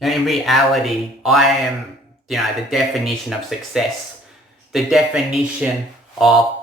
And in reality, I am, the definition of success. The definition of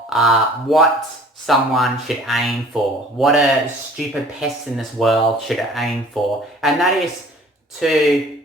what someone should aim for. What a stupid pest in this world should aim for. And that is to,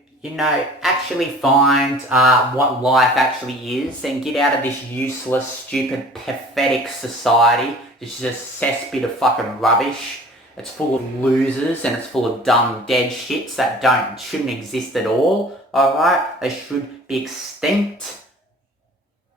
actually find what life actually is and get out of this useless, stupid, pathetic society. This is a cesspit of fucking rubbish. It's full of losers and it's full of dumb dead shits that shouldn't exist at all. Alright? They should be extinct.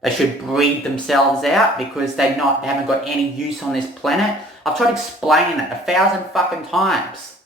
They should breed themselves out because they haven't got any use on this planet. I've tried explaining it 1,000 fucking times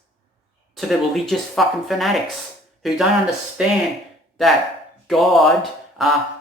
to the religious fucking fanatics who don't understand that God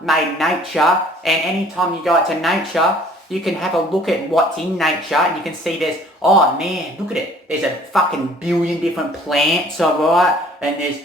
made nature, and anytime you go out to nature, you can have a look at what's in nature and you can see there's, oh man, look at it. There's a fucking billion different plants, alright? And there's,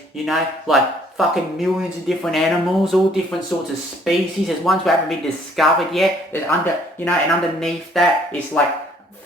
fucking millions of different animals, all different sorts of species. There's ones we haven't been discovered yet. There's and underneath that is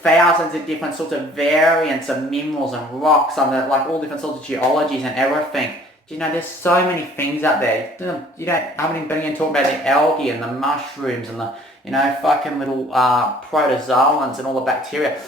thousands of different sorts of variants of minerals and rocks under all different sorts of geologies and everything. There's so many things out there. I haven't even been talking about the algae and the mushrooms and the fucking little protozoans and all the bacteria.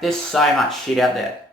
There's so much shit out there.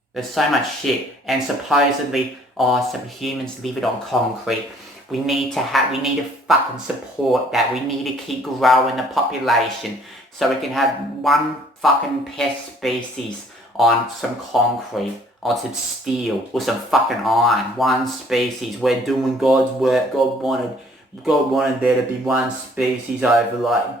There's so much shit. And supposedly, some humans live it on concrete. We need to fucking support that. We need to keep growing the population so we can have one fucking pest species on some concrete, on some steel, or some fucking iron. One species. We're doing God's work. God wanted there to be one species over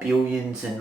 billions and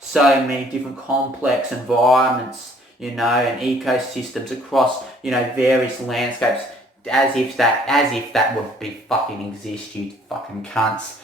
so many different complex environments, and ecosystems across, various landscapes, as if that would be fucking exist, you fucking cunts.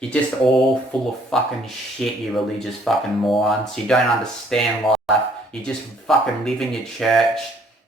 You're just all full of fucking shit, you religious fucking morons. You don't understand life. You just fucking live in your church.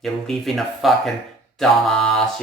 You live in a fucking dumbass,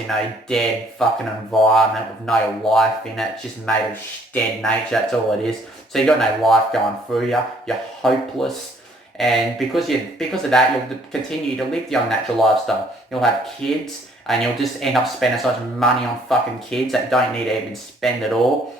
dead fucking environment with no life in it. It's just made of dead nature, that's all it is. So you got no life going through you. You're hopeless. And because of that, you'll continue to live the unnatural lifestyle. You'll have kids, and you'll just end up spending so much money on fucking kids that don't need to even spend at all.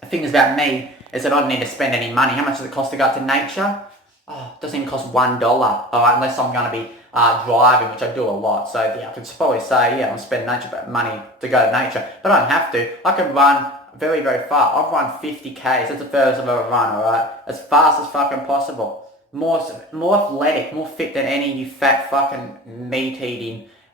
The thing is about me is that I don't need to spend any money. How much does it cost to go out to nature? Oh, it doesn't even cost $1, alright, unless I'm going to be driving, which I do a lot. So yeah, I could probably say, I'm spending money to go to nature, but I don't have to. I can run very, very far. I've run 50Ks. That's the furthest I've ever run, alright? As fast as fucking possible. More athletic, more fit than any of you fat fucking meat-eating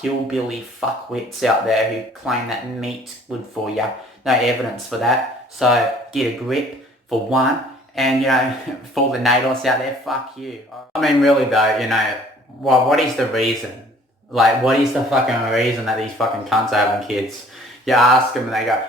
hillbilly fuckwits out there who claim that meat's good for you. No evidence for that. So get a grip, for one. And, for all the naturalists out there, fuck you. I mean, really though, what is the reason? What is the fucking reason that these fucking cunts are having kids? You ask them and they go,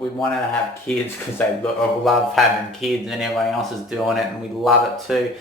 we want to have kids because they love having kids and everyone else is doing it and we love it too.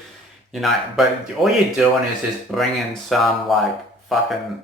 But all you're doing is just bringing some fucking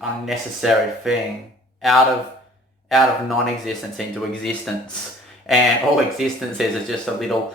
unnecessary thing out of non-existence into existence, and all existence is just a little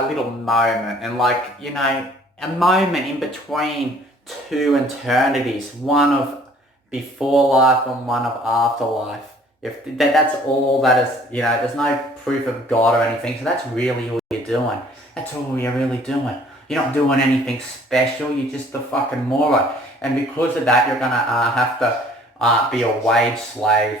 moment, and a moment in between two eternities, one of before life and one of afterlife. If that's all that is, there's no proof of God or anything, so that's really all you're doing. That's all you're really doing. You're not doing anything special, you're just a fucking moron. And because of that, you're going to have to be a wage slave,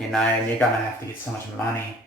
and you're going to have to get so much money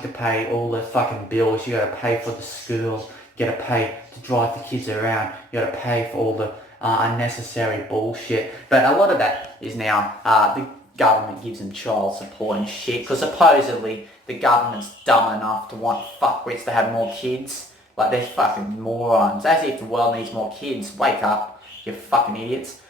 to pay all the fucking bills. You got to pay for the school, you got to pay to drive the kids around, you got to pay for all the unnecessary bullshit. But a lot of that is now the government gives them child support and shit, because supposedly the government's dumb enough to want fuckwits to have more kids. They're fucking morons. As if the world needs more kids. Wake up, you fucking idiots.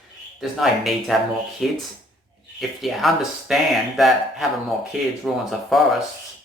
There's no need to have more kids. If you understand that having more kids ruins the forests,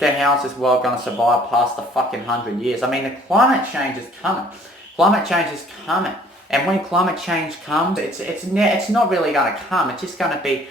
then how is this world going to survive past the fucking 100 years? I mean, the climate change is coming. Climate change is coming. And when climate change comes, it's not really going to come. It's just going to be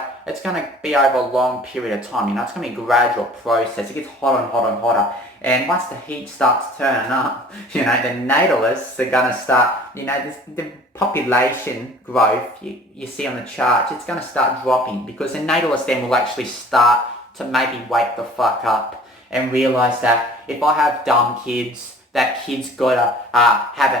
it's going to be over a long period of time, it's going to be a gradual process. It gets hotter and hotter and hotter. And once the heat starts turning up, the naturalists are going to start, the population growth you see on the charts, it's going to start dropping, because the naturalists then will actually start to maybe wake the fuck up and realise that if I have dumb kids, that kid's got to have a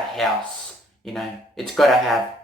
house, it's got to have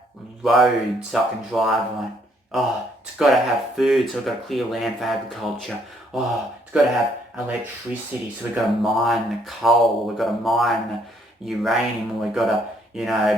roads so I can drive on. Oh, it's got to have food, so we've got to clear land for agriculture. Oh, it's got to have electricity, so we've got to mine the coal, we've got to mine the uranium, and we've got to,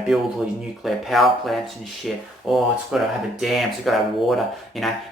build all these nuclear power plants and shit. Oh, it's got to have a dam, so it's got to have water.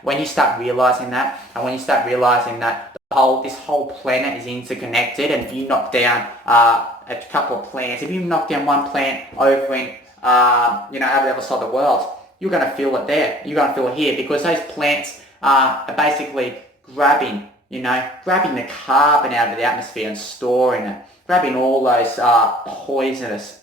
When you start realising that, and when you start realising that this whole planet is interconnected, and if you knock down a couple of plants, if you knock down one plant over in, over the other side of the world, you're going to feel it there. You're going to feel it here, because those plants are basically grabbing the carbon out of the atmosphere and storing it, grabbing all those poisonous,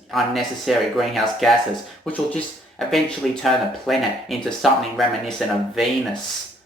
unnecessary greenhouse gases, which will just eventually turn the planet into something reminiscent of Venus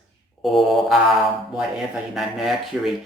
or whatever, Mercury,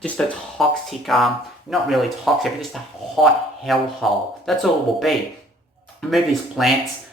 just a toxic, not really toxic, but just a hot hellhole. That's all it will be. Remove these plants,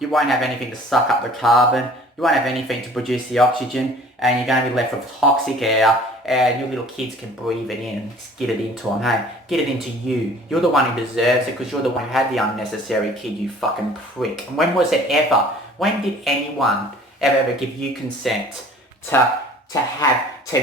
you won't have anything to suck up the carbon, you won't have anything to produce the oxygen, and you're going to be left with toxic air, and your little kids can breathe it in and get it into them, hey? Get it into you. You're the one who deserves it, because you're the one who had the unnecessary kid, you fucking prick. And when was it ever? When did anyone ever give you consent to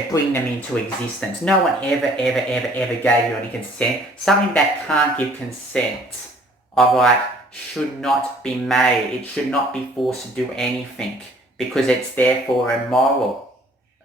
bring them into existence? No one ever gave you any consent. Something that can't give consent, alright, should not be made. It should not be forced to do anything, because it's therefore immoral.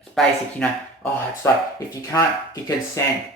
It's basic, it's like, if you can't give consent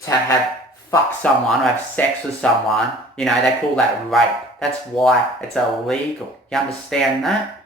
to fuck someone or have sex with someone, they call that rape. That's why it's illegal. You understand that?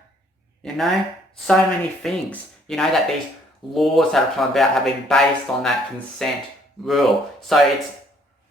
So many things, that these laws that have come about have been based on that consent rule. So it's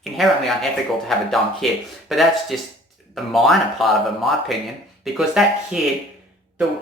inherently unethical to have a dumb kid. But that's just the minor part of it, in my opinion, because that kid, the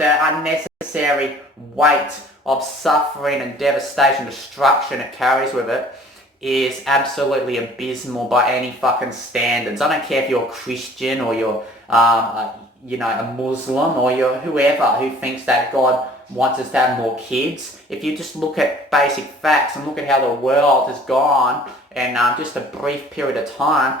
unnecessary weight of suffering and devastation, destruction it carries with it, is absolutely abysmal by any fucking standards. I don't care if you're a Christian or you're, a Muslim, or you're whoever who thinks that God wants us to have more kids. If you just look at basic facts and look at how the world has gone in just a brief period of time,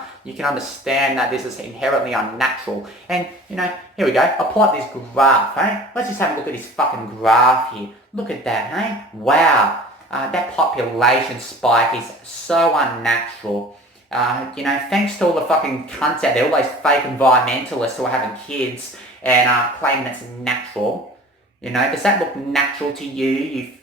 you can understand that this is inherently unnatural. And, here we go. I pull up this graph, hey? Let's just have a look at this fucking graph here. Look at that, hey? Wow. That population spike is so unnatural. Thanks to all the fucking cunts out there, all those fake environmentalists who are having kids and claiming it's natural. Does that look natural to you? You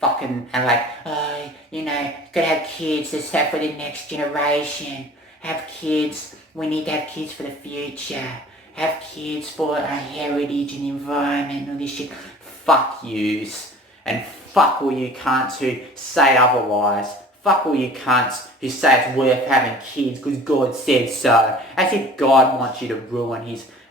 fucking are like, gotta have kids, this stuff for the next generation. Have kids, we need to have kids for the future. Have kids for our heritage and environment and all this shit. Fuck yous. And fuck all you cunts who say otherwise. Fuck all you cunts who say it's worth having kids because God said so. As if God wants you to ruin his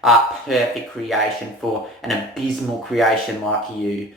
perfect creation for an abysmal creation like you.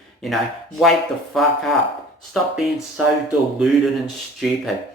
Wake the fuck up. Stop being so deluded and stupid.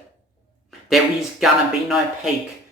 There is gonna be no peak.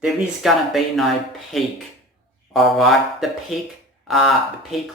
There is gonna be no peak. Alright? The peak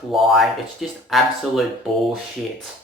lie, it's just absolute bullshit.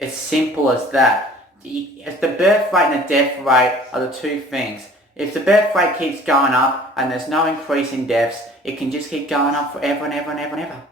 It's simple as that. If the birth rate and the death rate are the two things. If the birth rate keeps going up and there's no increase in deaths, it can just keep going up forever and ever and ever and ever.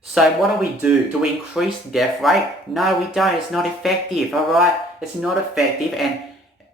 So what do? Do we increase the death rate? No, we don't. It's not effective, alright? It's not effective,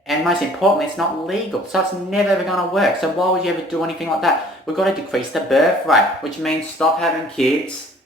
and most importantly, it's not legal. So it's never ever going to work. So why would you ever do anything like that? We've got to decrease the birth rate, which means stop having kids,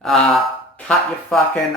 cut your fucking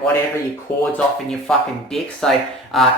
whatever, your cords off in your fucking dick, so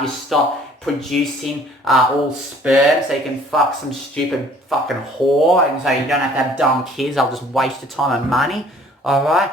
you stop producing all sperm so you can fuck some stupid fucking whore, and so you don't have to have dumb kids. I'll just waste your time and money. Alright?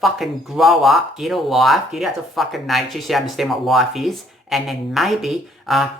Fucking grow up, get a life, get out to fucking nature so you understand what life is, and then maybe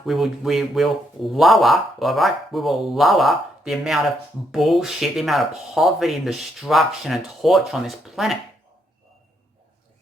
we will lower, alright? We will lower the amount of bullshit, the amount of poverty and destruction and torture on this planet.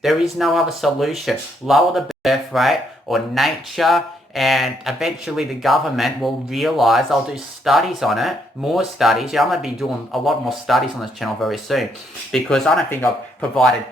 There is no other solution. Lower the birth rate or nature, and eventually the government will realise, they'll do studies on it, more studies. Yeah, I'm going to be doing a lot more studies on this channel very soon, because I don't think I've provided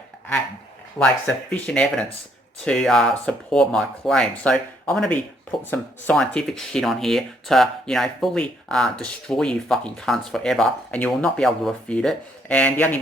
sufficient evidence to support my claim. So I'm going to be putting some scientific shit on here to, fully destroy you fucking cunts forever, and you will not be able to refute it. And the only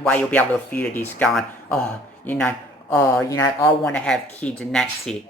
way you'll be able to refute it is going, I want to have kids and that's it.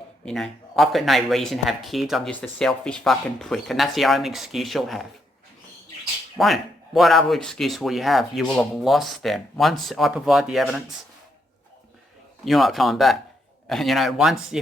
I've got no reason to have kids. I'm just a selfish fucking prick, and that's the only excuse you'll have. Won't it? What other excuse will you have? You will have lost them. Once I provide the evidence, you're not coming back. And once the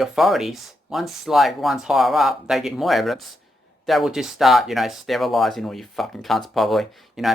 authorities, once higher up, they get more evidence, they will just start, sterilising all you fucking cunts probably,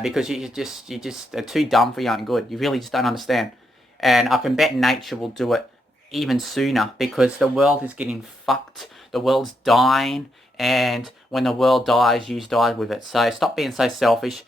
because you just are too dumb for your own good. You really just don't understand. And I can bet nature will do it even sooner, because the world is getting fucked. The world's dying, and when the world dies, you die with it. So stop being so selfish.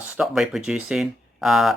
Stop reproducing.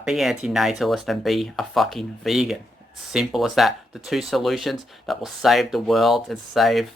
Be anti-natalist and be a fucking vegan. Simple as that. The two solutions that will save the world and save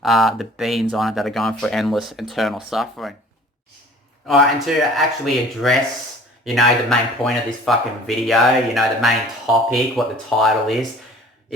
the beings on it that are going through endless internal suffering. Alright, and to actually address, the main point of this fucking video, the main topic, what the title is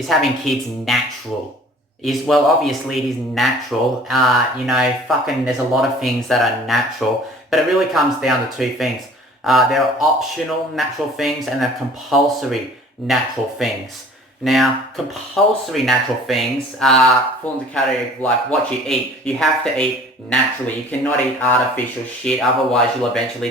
having kids natural? Obviously it is natural. There's a lot of things that are natural, but it really comes down to two things. There are optional natural things and there are compulsory natural things. Now, compulsory natural things fall into the category of like what you eat. You have to eat naturally. You cannot eat artificial shit, otherwise you'll eventually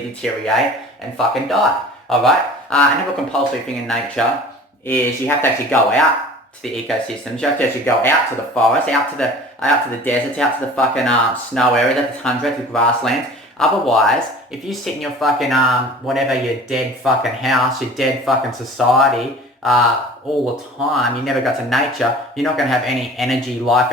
deteriorate and fucking die. Alright? Another compulsory thing in nature is you have to actually go out to the ecosystems. You have to actually go out to the forest, out to the deserts, out to the fucking snow area, the tundra, the grasslands. Otherwise, if you sit in your fucking your dead fucking house, your dead fucking society all the time, you never go to nature, you're not going to have any energy, life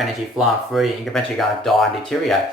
energy flowing through you. You're eventually going to die and deteriorate.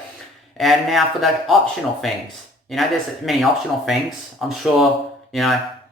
And now for the optional things, there's many optional things. I'm sure,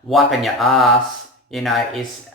wiping your ass, is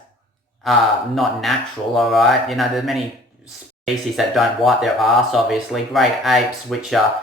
not natural, alright? There's many species that don't wipe their ass, obviously. Great apes, which are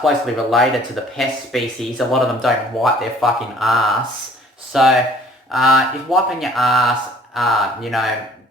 closely related to the pest species, a lot of them don't wipe their fucking ass. So, is wiping your ass,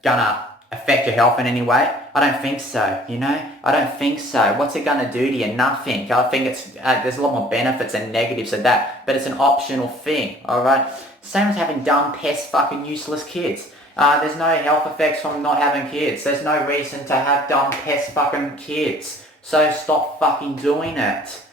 gonna affect your health in any way? I don't think so, I don't think so. What's it gonna do to you? Nothing. I think it's, there's a lot more benefits and negatives of that, but it's an optional thing, alright? Same as having dumb, pest, fucking useless kids. There's no health effects from not having kids. There's no reason to have dumb, pest, fucking kids. So stop fucking doing it.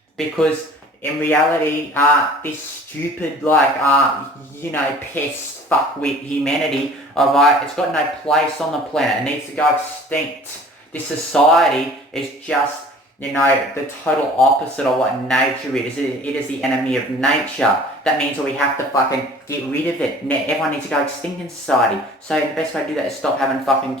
Because in reality, this stupid, pest fuckwit humanity, alright, it's got no place on the planet. It needs to go extinct. This society is just, the total opposite of what nature is. It is the enemy of nature. That means that we have to fucking get rid of it. Everyone needs to go extinct in society. So the best way to do that is stop having fucking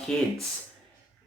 kids.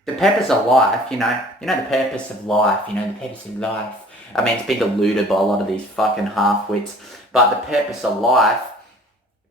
The purpose of life, the purpose of life, the purpose of life. I mean, it's been diluted by a lot of these fucking half-wits. But the purpose of life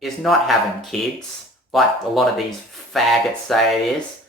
is not having kids, like a lot of these faggots say it is.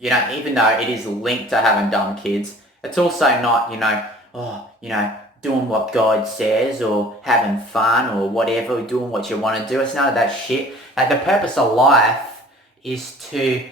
Even though it is linked to having dumb kids, it's also not, doing what God says or having fun or whatever, doing what you want to do. It's none of that shit. The purpose of life is to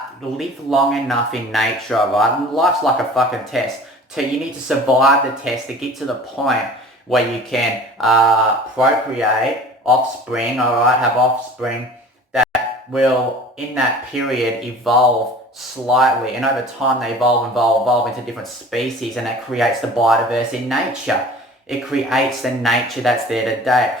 live long enough in nature, right? Life's like a fucking test. You need to survive the test to get to the point where you can procreate offspring, alright, have offspring that will, in that period, evolve slightly, and over time they evolve into different species, and that creates the biodiversity in nature. It creates the nature that's there today. It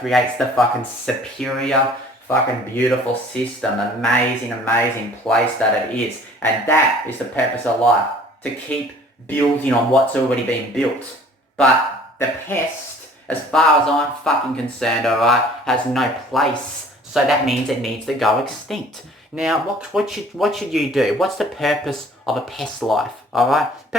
creates the fucking superior, fucking beautiful system, amazing place that it is. And that is the purpose of life, to keep building on what's already been built. But the pest, as far as I'm fucking concerned, alright, has no place. So that means it needs to go extinct. Now, what should you do? What's the purpose of a pest life? All right. The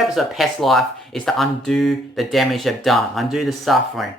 purpose of a pest life is to undo the damage they've done, undo the suffering,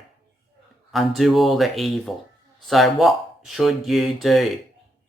undo all the evil. So what should you do?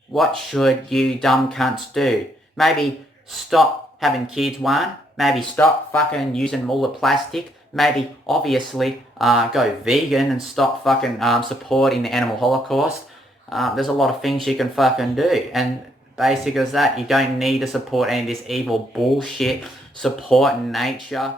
What should you dumb cunts do? Maybe stop having kids, one. Maybe stop fucking using all the plastic. Maybe, obviously, go vegan and stop fucking supporting the animal holocaust. There's a lot of things you can fucking do. And basic as that, you don't need to support any of this evil bullshit. Support nature.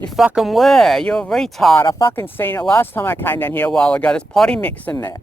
You fucking were. You're a retard. I fucking seen it last time I came down here a while ago. There's potty mix in there.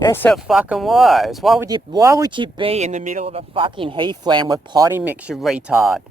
Yes, it fucking was. Why would you be in the middle of a fucking heathland with potty mix, you retard?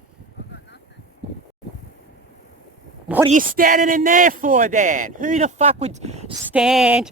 What are you standing in there for then? Who the fuck would stand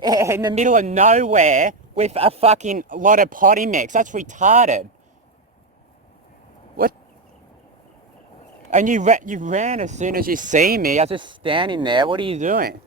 in the middle of nowhere with a fucking lot of potty mix? That's retarded. What? And you ran as soon as you see me. I was just standing there. What are you doing?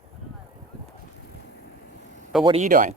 But what are you doing?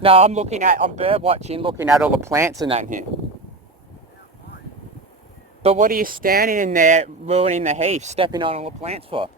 No, I'm bird watching, looking at all the plants and that in here. But what are you standing in there ruining the heath, stepping on all the plants for?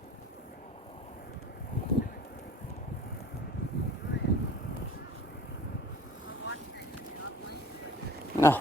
No.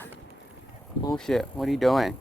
Bullshit. What are you doing?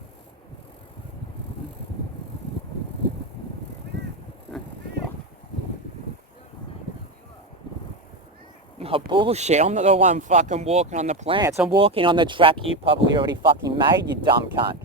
No, bullshit. I'm not the one fucking walking on the plants. I'm walking on the track you probably already fucking made, you dumb cunt.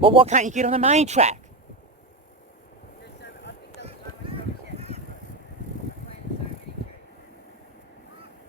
Well, why can't you get on the main track?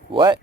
What?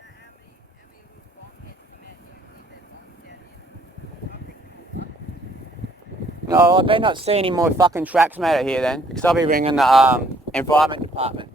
No, I better not see any more fucking tracks made out here then, because I'll be ringing the environment department.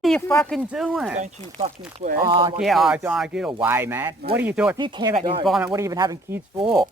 What are you fucking doing? Don't you fucking swear. Oh, get away, man. Mate. What are you doing? If you care about the environment, what are you even having kids for?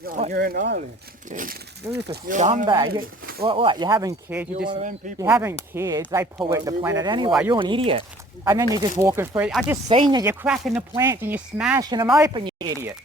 You're an nihilist. You're just a scumbag. What? You're having kids. You're having kids. They pollute the planet anyway. You're an idiot. And then you're just walking through. I just seen you. You're cracking the plants and you're smashing them open, you idiot.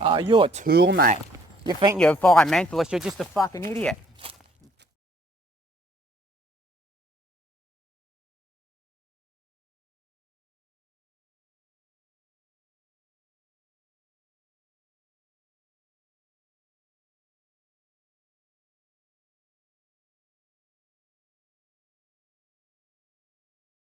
Oh, you're a tool, mate. You think you're an environmentalist. You're just a fucking idiot.